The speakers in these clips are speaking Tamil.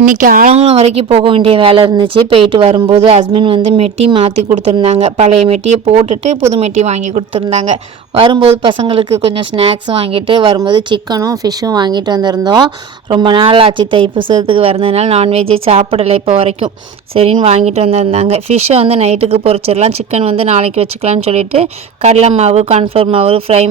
இன்றைக்கி ஆலங்குளம் வரைக்கும் போக வேண்டிய வேலை இருந்துச்சு. போயிட்டு வரும்போது ஹஸ்பண்ட் வந்து மெட்டி மாற்றி கொடுத்துருந்தாங்க. பழைய மெட்டியை போட்டுட்டு புது மெட்டி வாங்கி கொடுத்துருந்தாங்க. வரும்போது பசங்களுக்கு கொஞ்சம் ஸ்நாக்ஸ் வாங்கிட்டு வரும்போது சிக்கனும் ஃபிஷ்ஷும் வாங்கிட்டு வந்திருந்தோம். ரொம்ப நாள் ஆச்சு தைப்பூசத்துக்கு வரதுனால நான்வெஜ்ஜே சாப்பிடலை இப்போ வரைக்கும். சரின்னு வாங்கிட்டு வந்திருந்தாங்க. ஃபிஷ்ஷை வந்து நைட்டுக்கு பொரிச்சிடலாம், சிக்கன் வந்து நாளைக்கு வச்சுக்கலான்னு சொல்லிட்டு கடலை மாவு, கார்ன்ஃப்ளவர் மாவு, ஃப்ரை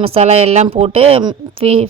மசாலா எல்லாம் போட்டு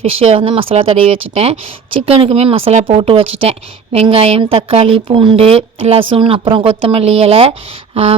ஃபிஷ்ஷை வந்து மசாலா தடவி வச்சுட்டேன். சிக்கனுக்குமே மசாலா போட்டு வச்சுட்டேன். வெங்காயம், தக்காளி, பூண்டு, லசூன், அப்புறம் கொத்தமல்லி இலை,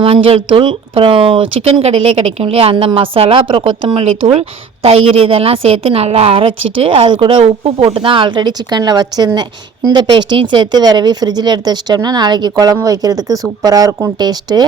மஞ்சள் தூள், அப்புறம் சிக்கன் கடையிலே கிடைக்கும் இல்லையா அந்த மசாலா, அப்புறம் கொத்தமல்லி தூள், தயிர் இதெல்லாம் சேர்த்து நல்லா அரைச்சிட்டு அது கூட உப்பு போட்டு தான் ஆல்ரெடி சிக்கனில் வச்சுருந்தேன். இந்த பேஸ்ட்டையும் சேர்த்து விரவி ஃப்ரிட்ஜில் எடுத்து வச்சிட்டோம்னா நாளைக்கு குழம்பு வைக்கிறதுக்கு சூப்பராக இருக்கும் டேஸ்ட்டு.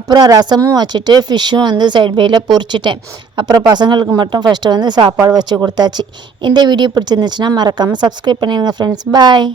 அப்புறம் ரசமும் வச்சுட்டு ஃபிஷ்ஷும் வந்து சைட் பையில் பொரிச்சிட்டேன். அப்புறம் பசங்களுக்கு மட்டும் ஃபஸ்ட்டு வந்து சாப்பாடு வச்சு கொடுத்தாச்சு. இந்த வீடியோ பிடிச்சிருந்துச்சுன்னா மறக்காமல் சப்ஸ்கிரைப் பண்ணிடுங்க ஃப்ரெண்ட்ஸ். பாய்.